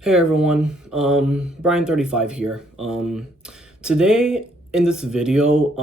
Hey everyone, Brian35 here. Today in this video,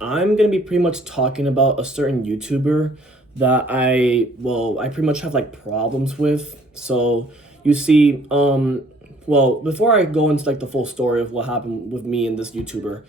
I'm gonna be pretty much talking about a certain YouTuber that I pretty much have like problems with. So you see, before I go into like the full story of what happened with me and this YouTuber,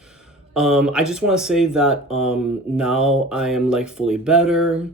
I just want to say that now I am like fully better.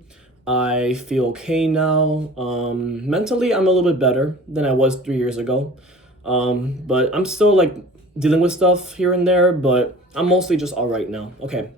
I feel okay now. Mentally, I'm a little bit better than I was 3 years ago. But I'm still like dealing with stuff here and there, but I'm mostly just all right now. Okay,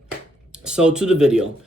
so to the video.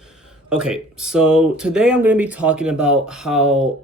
Okay, so today I'm going to be talking about how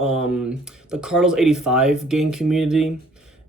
the Carlos85 game community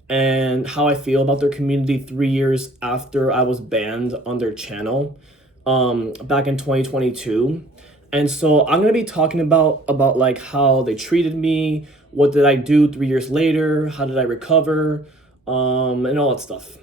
and how I feel about their community 3 years after I was banned on their channel back in 2022. And so I'm gonna be talking about like how they treated me, what did I do 3 years later, how did I recover, and all that stuff.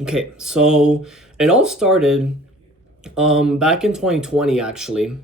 Okay, so it all started back in 2020 actually.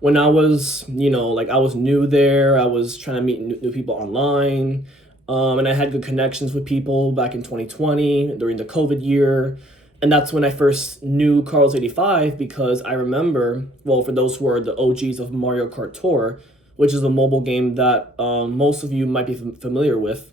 When I was, like I was new there, I was trying to meet new people online. And I had good connections with people back in 2020 during the COVID year. And that's when I first knew Carlos85 because I remember, well, for those who are the OGs of Mario Kart Tour, which is a mobile game that most of you might be familiar with.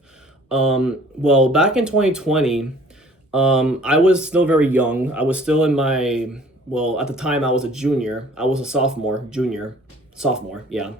Back in 2020, I was still very young. I was still in at the time I was a junior. I was a sophomore, yeah.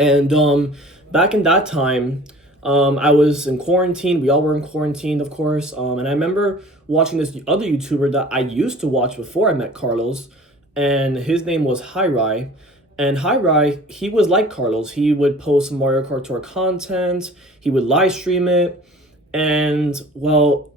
And back in that time, I was in quarantine. We all were in quarantine, of course. And I remember watching this other YouTuber that I used to watch before I met Carlos, and his name was Hirai. And Hirai, he was like Carlos. He would post Mario Kart Tour content. He would live stream it. And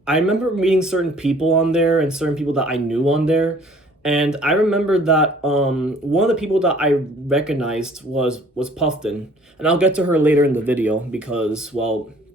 I remember meeting certain people on there and certain people that I knew on there. And I remember that one of the people that I recognized was Puffton. And I'll get to her later in the video because,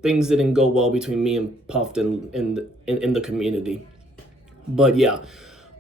things didn't go well between me and Puffton in the community. But yeah.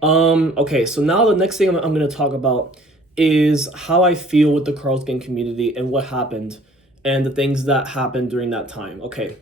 Okay, so now the next thing I'm going to talk about is how I feel with the Carl's Game community and what happened and the things that happened during that time. Okay,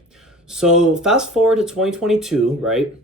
so fast forward to 2022, right?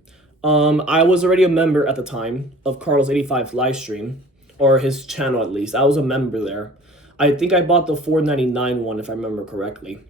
I was already a member at the time of Carlos85's live stream, or his channel at least. I was a member there. I think I bought the $4.99 one if I remember correctly.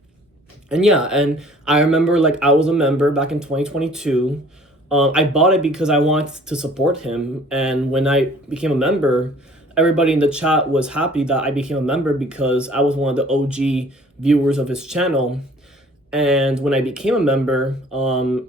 And yeah, and I remember like I was a member back in 2022. I bought it because I wanted to support him. And when I became a member, everybody in the chat was happy that I became a member because I was one of the OG viewers of his channel. And when I became a member,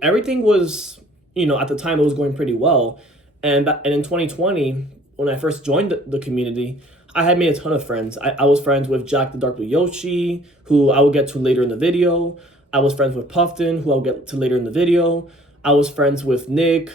everything was, at the time it was going pretty well. And in 2020, when I first joined the community, I had made a ton of friends. I was friends with Jack the Dark Blue Yoshi, who I will get to later in the video. I was friends with Puffton, who I'll get to later in the video. I was friends with Nick,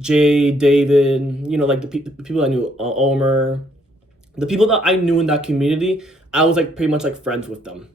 Jay, David, like the people I knew, Omer. The people that I knew in that community, I was like pretty much like friends with them.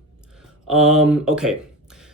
Okay,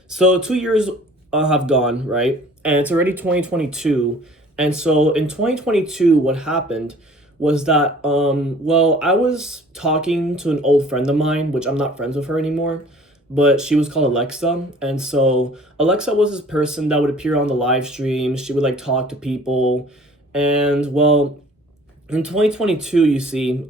so 2 years have gone, right? And it's already 2022. And so in 2022, what happened was that, I was talking to an old friend of mine, which I'm not friends with her anymore, but she was called Alexa. And so Alexa was this person that would appear on the live stream. She would like talk to people. And in 2022, you see,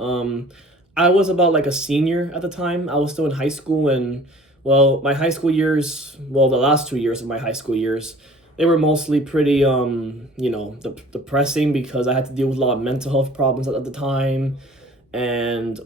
I was about like a senior at the time. I was still in high school, and my high school years, the last 2 years of my high school years, they were mostly pretty, depressing because I had to deal with a lot of mental health problems at the time. And,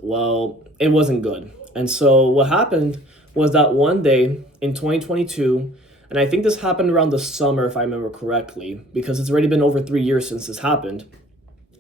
it wasn't good. And so what happened was that one day in 2022, and I think this happened around the summer, if I remember correctly, because it's already been over 3 years since this happened.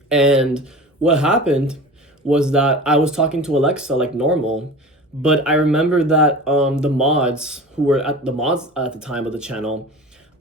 And what happened was that I was talking to Alexa like normal, but I remember that the mods at the time of the channel,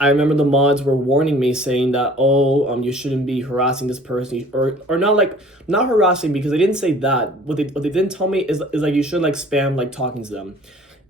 I remember the mods were warning me saying that, you shouldn't be harassing this person, or not harassing, because they didn't say that. What they didn't tell me is like you should like spam like talking to them.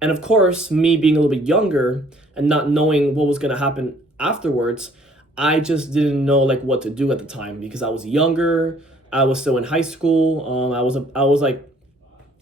And of course, me being a little bit younger and not knowing what was gonna happen afterwards, I just didn't know like what to do at the time because I was younger. I was still in high school. I was like,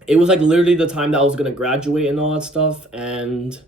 it was like literally the time that I was gonna graduate and all that stuff, and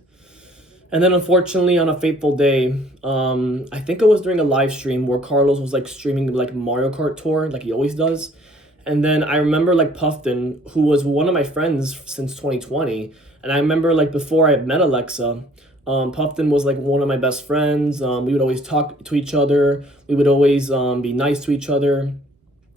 And then unfortunately on a fateful day, I think it was during a live stream where Carlos was like streaming like Mario Kart Tour, like he always does. And then I remember like Puffton, who was one of my friends since 2020. And I remember like before I met Alexa, Puffton was like one of my best friends. We would always talk to each other. We would always be nice to each other.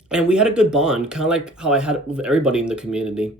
And we had a good bond, kind of like how I had it with everybody in the community.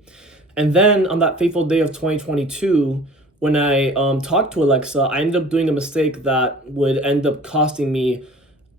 And then on that fateful day of 2022, when I talked to Alexa, I ended up doing a mistake that would end up costing me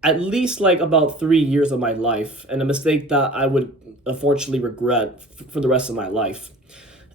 at least like about 3 years of my life, and a mistake that I would unfortunately regret for the rest of my life.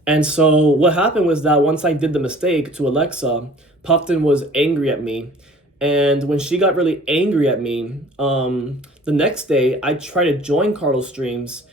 And so what happened was that once I did the mistake to Alexa, Puffton was angry at me. And when she got really angry at me, the next day I tried to join Carlos streams.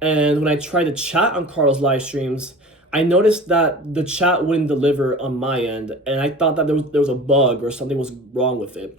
And when I tried to chat on Carlos live streams, I noticed that the chat wouldn't deliver on my end. And I thought that there was a bug or something was wrong with it.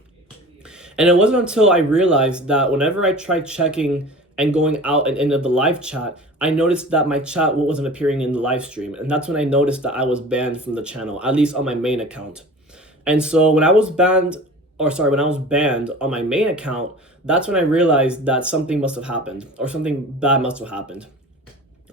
And it wasn't until I realized that whenever I tried checking and going out and into the live chat, I noticed that my chat wasn't appearing in the live stream. And that's when I noticed that I was banned from the channel, at least on my main account. And so when I was banned on my main account, that's when I realized that something must have happened, or something bad must have happened.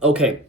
Okay.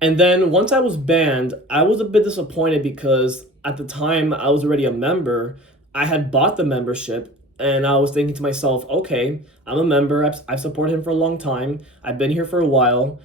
And then once I was banned, I was a bit disappointed because at the time I was already a member. I had bought the membership, and I was thinking to myself, okay, I'm a member. I've supported him for a long time. I've been here for a while.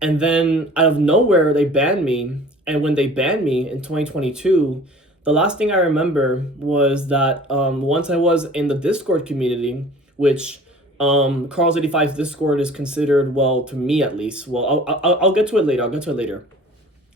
And then out of nowhere, they banned me. And when they banned me in 2022, the last thing I remember was that once I was in the Discord community, which Carlos85’s Discord is considered, well, to me at least. Well, I'll get to it later.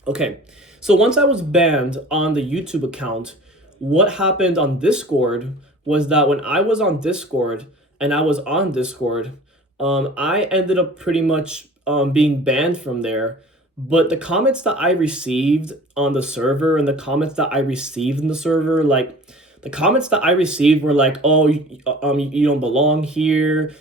Okay, so once I was banned on the YouTube account, what happened on Discord was that when I was on Discord and I was on Discord, I ended up pretty much being banned from there. But the comments that I received on the server and the comments that I received in the server, like the comments that I received were like, oh, you don't belong here,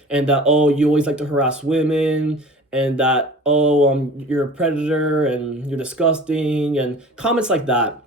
and that, oh, you always like to harass women, and that, oh, you're a predator and you're disgusting, and comments like that.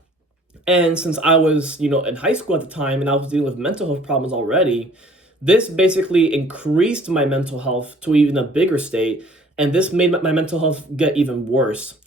And since I was, in high school at the time and I was dealing with mental health problems already, this basically increased my mental health to even a bigger state. And this made my mental health get even worse.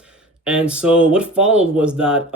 And so what followed was that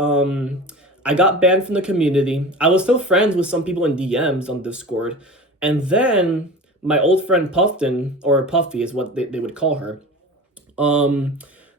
I got banned from the community. I was still friends with some people in DMs on Discord. And then my old friend Puffton, or Puffy is what they would call her,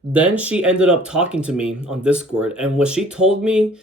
then she ended up talking to me on Discord. And what she told me,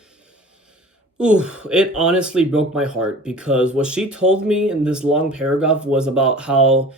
ooh, it honestly broke my heart, because what she told me in this long paragraph was about how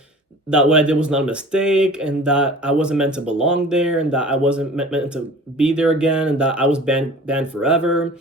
that what I did was not a mistake, and that I wasn't meant to belong there, and that I wasn't meant to be there again, and that I was banned forever.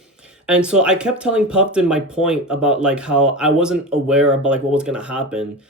And so I kept telling Puffton my point about like how I wasn't aware about like what was gonna happen,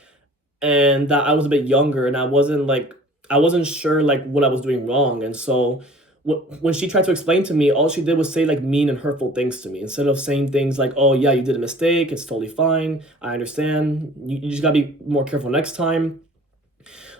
and that I was a bit younger, and I wasn't sure like what I was doing wrong. And so when she tried to explain to me, all she did was say like mean and hurtful things to me, instead of saying things like, oh yeah, you did a mistake, it's totally fine, I understand, you just gotta be more careful next time.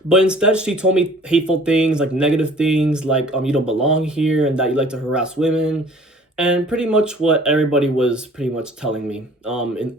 But instead she told me hateful things, like negative things, like you don't belong here, and that you like to harass women, and pretty much what everybody was pretty much telling me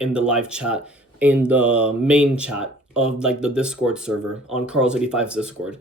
in the live chat, in the main chat of like the Discord server on Carlos85’s Discord.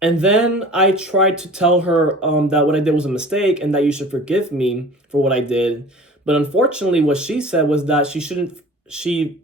And then I tried to tell her that what I did was a mistake and that you should forgive me for what I did. But unfortunately, what she said was that she didn't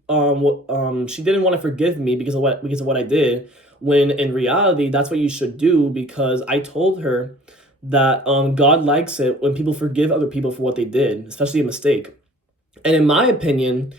want to forgive me because of what I did. When in reality, that's what you should do, because I told her that God likes it when people forgive other people for what they did, especially a mistake. And in my opinion,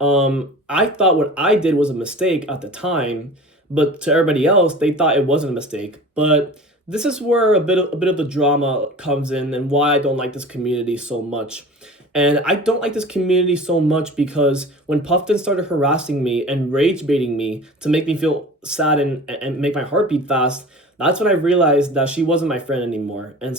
I thought what I did was a mistake at the time, but to everybody else, they thought it wasn't a mistake. But this is where a bit of the drama comes in, and why I don't like this community so much. And I don't like this community so much because when Puffton started harassing me and rage baiting me to make me feel sad and make my heart beat fast, that's when I realized that she wasn't my friend anymore. And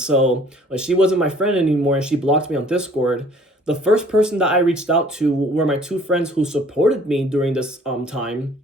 so when she wasn't my friend anymore and she blocked me on Discord, the first person that I reached out to were my two friends who supported me during this time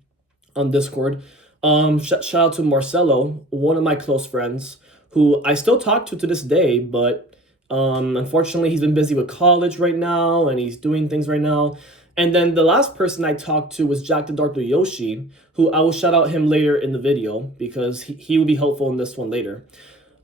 on Discord. Shout out to Marcelo, one of my close friends, who I still talk to this day, but Unfortunately, he's been busy with college right now, and he's doing things right now. And then the last person I talked to was Jack the Dark Yoshi, who I will shout out him later in the video because he will be helpful in this one later.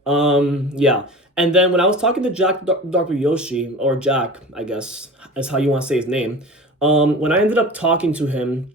Yeah. And then when I was talking to Jack Dr. Yoshi, or Jack, I guess is how you want to say his name, when I ended up talking to him,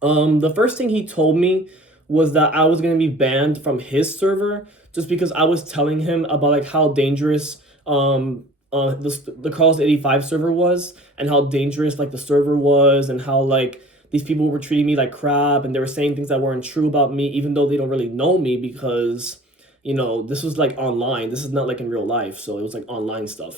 the first thing he told me was that I was gonna be banned from his server just because I was telling him about like how dangerous the Carlos85 server was, and how dangerous like the server was, and how like these people were treating me like crap, and they were saying things that weren't true about me, even though they don't really know me because this was like online. This is not like in real life, so it was like online stuff.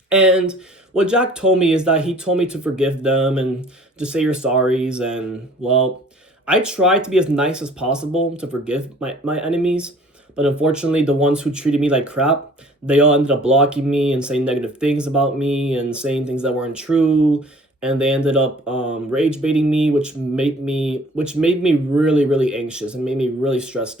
And what Jack told me is that he told me to forgive them and just say your sorries. And well, I tried to be as nice as possible to forgive my enemies. But unfortunately, the ones who treated me like crap, they all ended up blocking me and saying negative things about me and saying things that weren't true. And they ended up rage baiting me, which made me really, really anxious and made me really stressed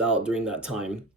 out during that time.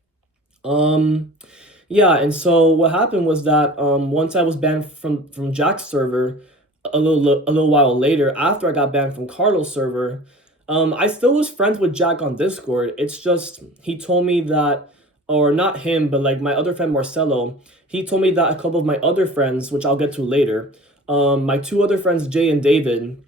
Yeah, and so what happened was that once I was banned from Jack's server, a little while later, after I got banned from Carlos' server, I still was friends with Jack on Discord. It's just he told me that, or not him, but like my other friend Marcelo, he told me that a couple of my other friends, which I'll get to later, my two other friends Jay and David,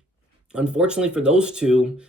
unfortunately for those two,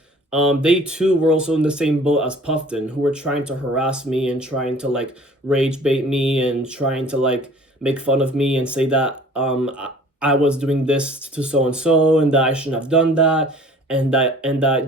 they too were also in the same boat as Puffton, who were trying to harass me and trying to like rage bait me and trying to like make fun of me and say that I was doing this to so and so and that I shouldn't have done that, and that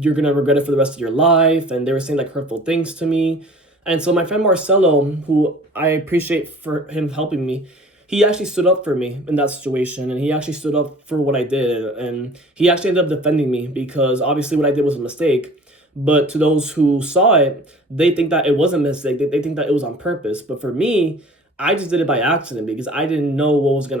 you're gonna regret it for the rest of your life. And they were saying like hurtful things to me. And so my friend Marcelo, who I appreciate for him helping me, he actually stood up for me in that situation, and he actually stood up for what I did, and he actually ended up defending me because obviously what I did was a mistake. But to those who saw it, they think that it was a mistake. They think that it was on purpose. But for me, I just did it by accident because I didn't know what was going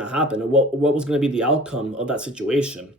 to happen or what was going to be the outcome of that situation.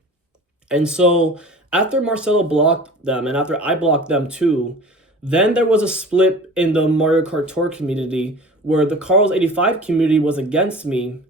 And so after Marcelo blocked them and after I blocked them too, then there was a split in the Mario Kart Tour community where the Carlos85 community was against me,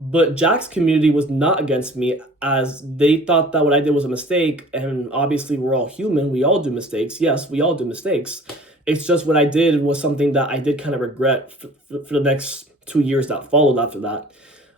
but Jack's community was not against me, as they thought that what I did was a mistake. And obviously we're all human. We all do mistakes. Yes, we all do mistakes. It's just what I did was something that I did kind of regret for the next 2 years that followed after that.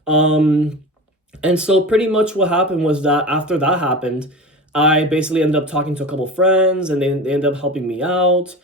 And so pretty much what happened was that after that happened, I basically ended up talking to a couple friends, and they ended up helping me out.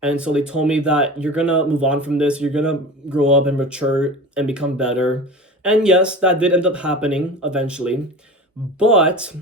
And so they told me that you're going to move on from this. You're going to grow up and mature and become better. And yes, that did end up happening eventually. But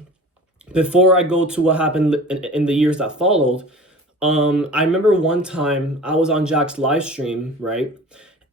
before I go to what happened in the years that followed, I remember one time I was on Jack's live stream, right?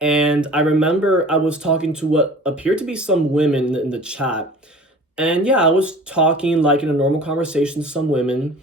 And I remember I was talking to what appeared to be some women in the chat. And yeah, I was talking like in a normal conversation to some women.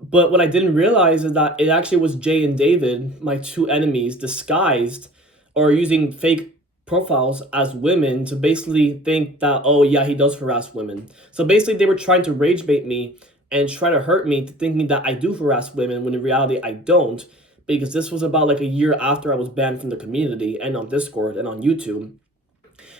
But what I didn't realize is that it actually was Jay and David, my two enemies, disguised or using fake profiles as women to basically think that, oh yeah, he does harass women. So basically they were trying to rage bait me and try to hurt me to thinking that I do harass women when in reality I don't, because this was about like a year after I was banned from the community and on Discord and on YouTube.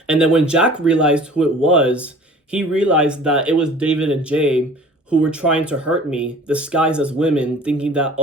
And then when Jack realized who it was, he realized that it was David and Jay who were trying to hurt me, disguised as women, thinking that,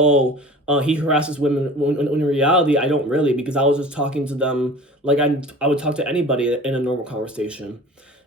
he harasses women, when in reality, I don't really, because I was just talking to them like I would talk to anybody in a normal conversation.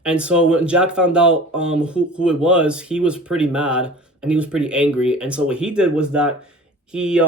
And so when Jack found out who it was, he was pretty mad and he was pretty angry. And so what he did was that he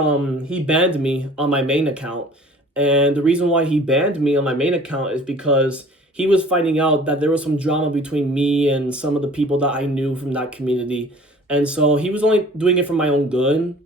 banned me on my main account. And the reason why he banned me on my main account is because he was finding out that there was some drama between me and some of the people that I knew from that community. And so he was only doing it for my own good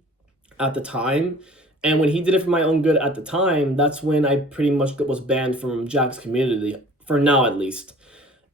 at the time. And when he did it for my own good at the time, that's when I pretty much was banned from Jack's community, for now at least.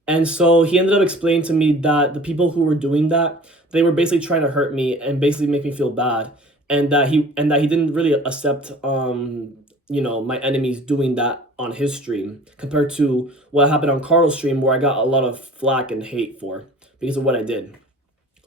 And so he ended up explaining to me that the people who were doing that, they were basically trying to hurt me and basically make me feel bad. And that he didn't really accept my enemies doing that on his stream compared to what happened on Carl's stream, where I got a lot of flack and hate for because of what I did.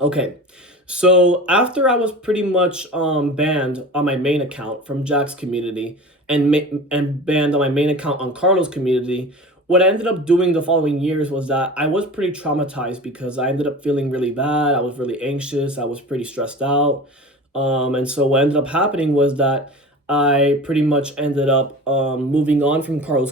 Okay, so after I was pretty much banned on my main account from Jack's community and banned on my main account on Carlos' community, what I ended up doing the following years was that I was pretty traumatized because I ended up feeling really bad. I was really anxious. I was pretty stressed out. And so what ended up happening was that I pretty much ended up moving on from Carl's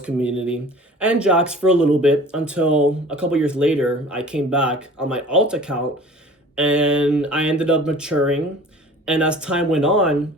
community and Jack's for a little bit until a couple years later, I came back on my alt account and I ended up maturing. And as time went on,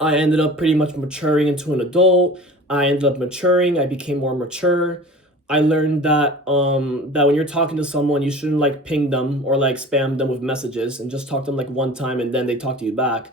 I ended up pretty much maturing into an adult. I ended up maturing. I became more mature. I learned that when you're talking to someone, you shouldn't like ping them or like spam them with messages and just talk to them like one time and then they talk to you back.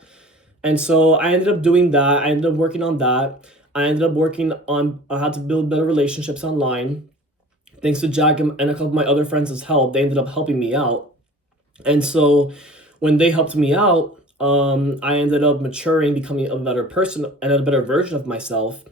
And so I ended up doing that. I ended up working on that. I ended up working on how to build better relationships online. Thanks to Jack and a couple of my other friends' help, they ended up helping me out. And so when they helped me out, I ended up maturing, becoming a better person and a better version of myself.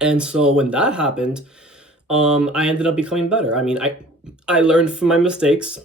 And so when that happened, I ended up becoming better. I mean, I learned from my mistakes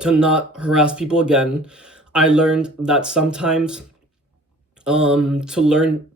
to not harass people again. I learned that sometimes to learn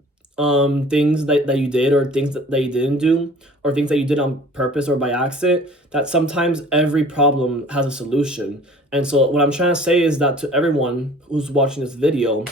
things that you did or things that you didn't do or things that you did on purpose or by accident, that sometimes every problem has a solution. And so what I'm trying to say is that to everyone who's watching this video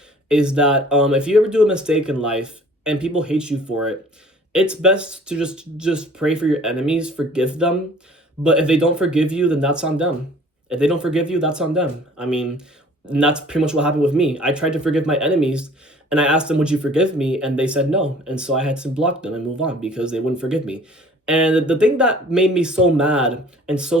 is that if you ever do a mistake in life and people hate you for it, it's best to just pray for your enemies, forgive them. But if they don't forgive you, then that's on them. If they don't forgive you, that's on them. I mean, and that's pretty much what happened with me. I tried to forgive my enemies and I asked them, would you forgive me? And they said no. And so I had to block them and move on because they wouldn't forgive me. And the thing that made me so mad and so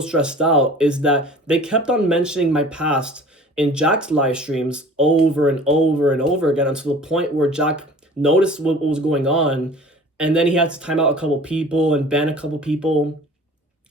stressed out is that they kept on mentioning my past in Jack's live streams over and over and over again until the point where Jack noticed what was going on. And then he had to time out a couple people and ban a couple people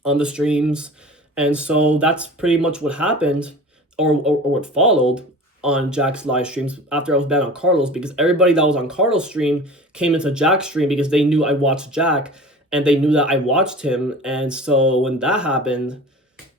on the streams. And so that's pretty much what happened or what followed on Jack's live streams after I was banned on Carlos, because everybody that was on Carlos' stream came into Jack's stream because they knew I watched Jack and they knew that I watched him. And so when that happened,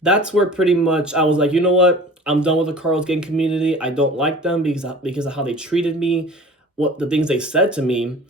that's where pretty much I was like, you know what? I'm done with the Carlos gang community. I don't like them because of how they treated me, what the things they said to me,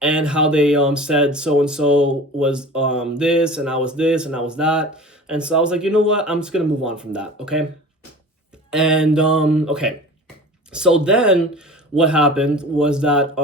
and how they said so and so was this and I was this and I was that. And so I was like, you know what? I'm just gonna move on from that, okay? And okay. So then what happened was that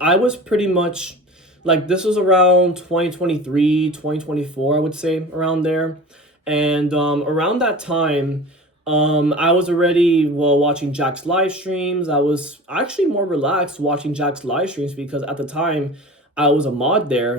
I was pretty much like, this was around 2023, 2024, I would say, around there. And around that time, I was already, well, watching Jack's live streams. I was actually more relaxed watching Jack's live streams because at the time, I was a mod there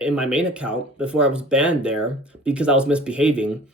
in my main account before I was banned there because I was misbehaving.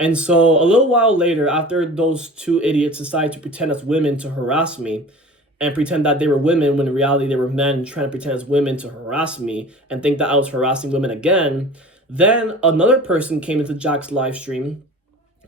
And so a little while later, after those two idiots decided to pretend as women to harass me and pretend that they were women when in reality they were men trying to pretend as women to harass me and think that I was harassing women again, then another person came into Jack's live stream.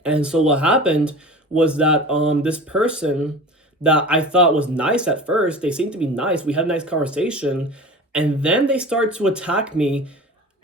And so what happened was that this person that I thought was nice at first, they seemed to be nice. We had a nice conversation. And then they started to attack me.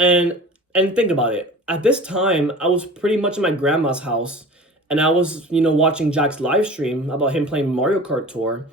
And think about it. At this time, I was pretty much in my grandma's house. And I was, watching Jack's live stream about him playing Mario Kart Tour.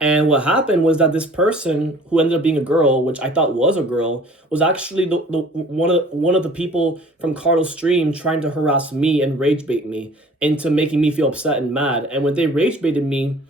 And what happened was that this person who ended up being a girl, which I thought was a girl, was actually one of the people from Carlos' stream trying to harass me and rage bait me into making me feel upset and mad. And when they rage baited me,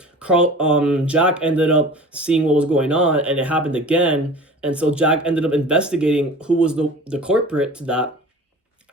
Jack ended up seeing what was going on, and it happened again. And so Jack ended up investigating who was the culprit to that,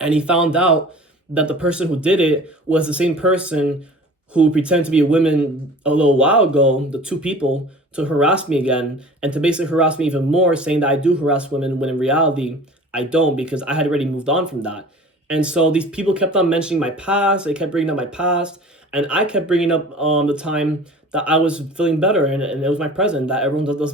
and he found out that the person who did it was the same person who pretended to be a woman a little while ago, the two people, to harass me again, and to basically harass me even more, saying that I do harass women when in reality, I don't, because I had already moved on from that. And so these people kept on mentioning my past, they kept bringing up my past, and I kept bringing up the time that I was feeling better, and it was my present, that everyone does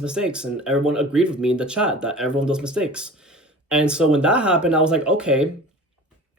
mistakes, and everyone agreed with me in the chat that everyone does mistakes. And so when that happened, I was like, okay,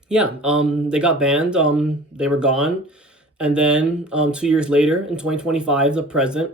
yeah, they got banned, they were gone. And then 2 years later, in 2025, the present,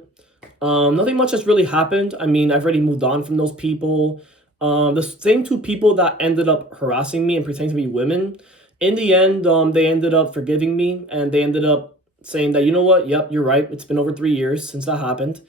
nothing much has really happened. I mean, I've already moved on from those people. The same two people that ended up harassing me and pretending to be women, in the end, they ended up forgiving me, and they ended up saying that, you know what, yep, you're right, it's been over 3 years since that happened.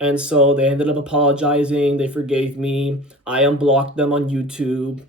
And so they ended up apologizing, they forgave me, I unblocked them on YouTube.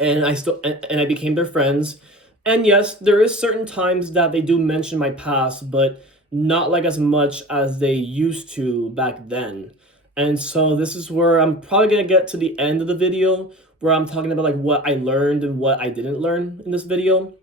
and I became their friends. And yes, there is certain times that they do mention my past, but not like as much as they used to back then. And so this is where I'm probably gonna get to the end of the video where I'm talking about like what I learned and what I didn't learn in this video.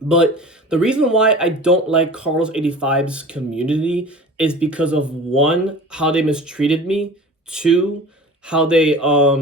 But the reason why I don't like Carlos85's community is because of one, how they mistreated me, two, how they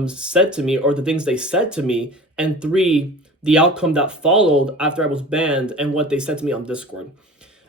said to me, or the things they said to me, and three, the outcome that followed after I was banned and what they said to me on Discord.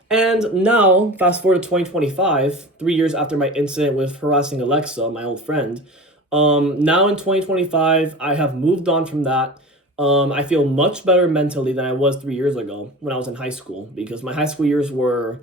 And now, fast forward to 2025, 3 years after my incident with harassing Alexa, my old friend. Now in 2025, I have moved on from that. I feel much better mentally than I was 3 years ago when I was in high school, because my high school years were,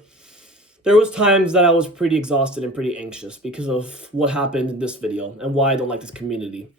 there was times that I was pretty exhausted and pretty anxious because of what happened in this video and why I don't like this community.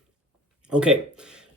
Okay,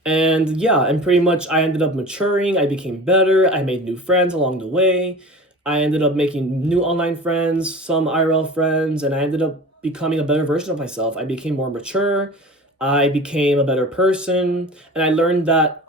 and yeah, and pretty much I ended up maturing, I became better, I made new friends along the way, I ended up making new online friends, some IRL friends, and I ended up becoming a better version of myself. I became more mature, I became a better person, and I learned that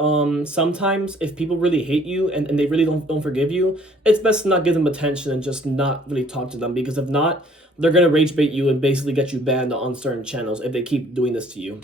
sometimes if people really hate you and they really don't forgive you, it's best to not give them attention and just not really talk to them, because if not, they're gonna rage bait you and basically get you banned on certain channels if they keep doing this to you.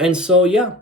And so yeah,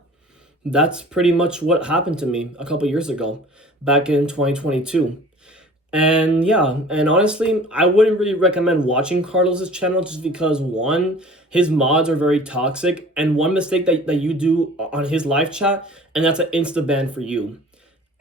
that's pretty much what happened to me a couple years ago, back in 2022. And yeah, and honestly, I wouldn't really recommend watching Carlos's channel just because one, his mods are very toxic, and one mistake that you do on his live chat, and that's an insta ban for you.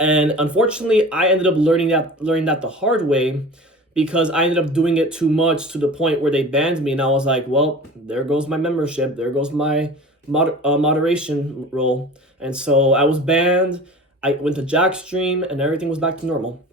And unfortunately, I ended up learning that the hard way, because I ended up doing it too much to the point where they banned me, and I was like, well, there goes my membership, there goes my moderation role. And so I was banned. I went to Jack's stream, and everything was back to normal.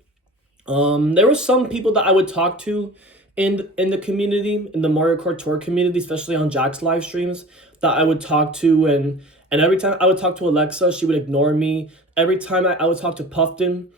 There were some people that I would talk to in the community, in the Mario Kart Tour community, especially on Jack's live streams, that I would talk to, and every time I would talk to Alexa, she would ignore me. Every time I would talk to Puffton,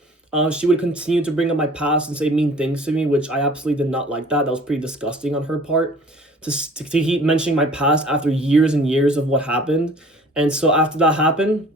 she would continue to bring up my past and say mean things to me, which I absolutely did not like that. That was pretty disgusting on her part, to keep mentioning my past after years and years of what happened. And so after that happened,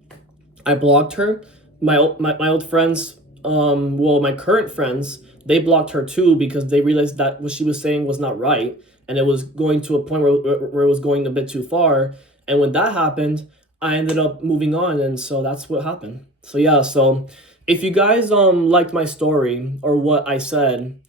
I blocked her. My old friends, well, my current friends, they blocked her too, because they realized that what she was saying was not right, and it was going to a point where it was going a bit too far. And when that happened, I ended up moving on, and so that's what happened. So yeah, so if you guys liked my story or what I said,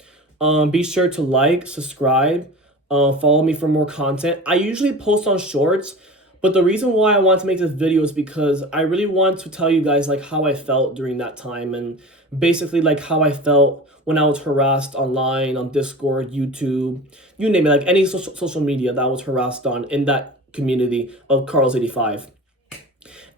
be sure to like, subscribe, follow me for more content. I usually post on shorts, but the reason why I want to make this video is because I really want to tell you guys like how I felt during that time, and basically like how I felt when I was harassed online, on Discord, YouTube, you name it, like any social media that I was harassed on in that community of Carlos85.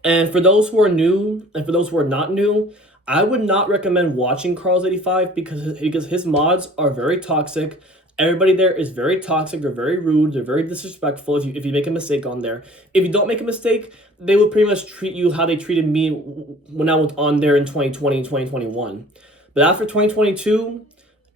And for those who are new, and for those who are not new, I would not recommend watching Carlos85 because his mods are very toxic. Everybody there is very toxic, they're very rude, they're very disrespectful if you make a mistake on there. If you don't make a mistake, they will pretty much treat you how they treated me when I was on there in 2020 and 2021. But after 2022,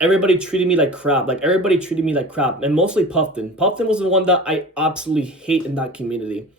everybody treated me like crap. Like, everybody treated me like crap, and mostly Puffton. Puffton was the one that I absolutely hate in that community.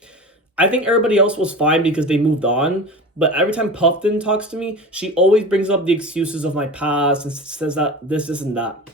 I think everybody else was fine because they moved on, but every time Puffton talks to me, she always brings up the excuses of my past and says that this, and that.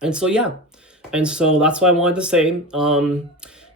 And so, yeah. And so that's what I wanted to say.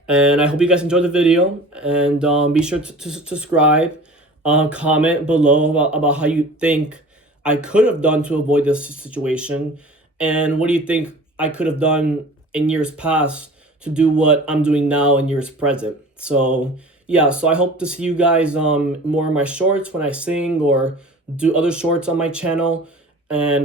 And I hope you guys enjoyed the video. And be sure to subscribe. Comment below about how you think I could have done to avoid this situation. And what do you think I could have done in years past to do what I'm doing now in years present. So, yeah. So I hope to see you guys more in my shorts when I sing or do other shorts on my channel. And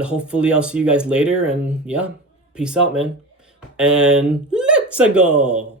hopefully I'll see you guys later. And yeah. Peace out, man. And let's go.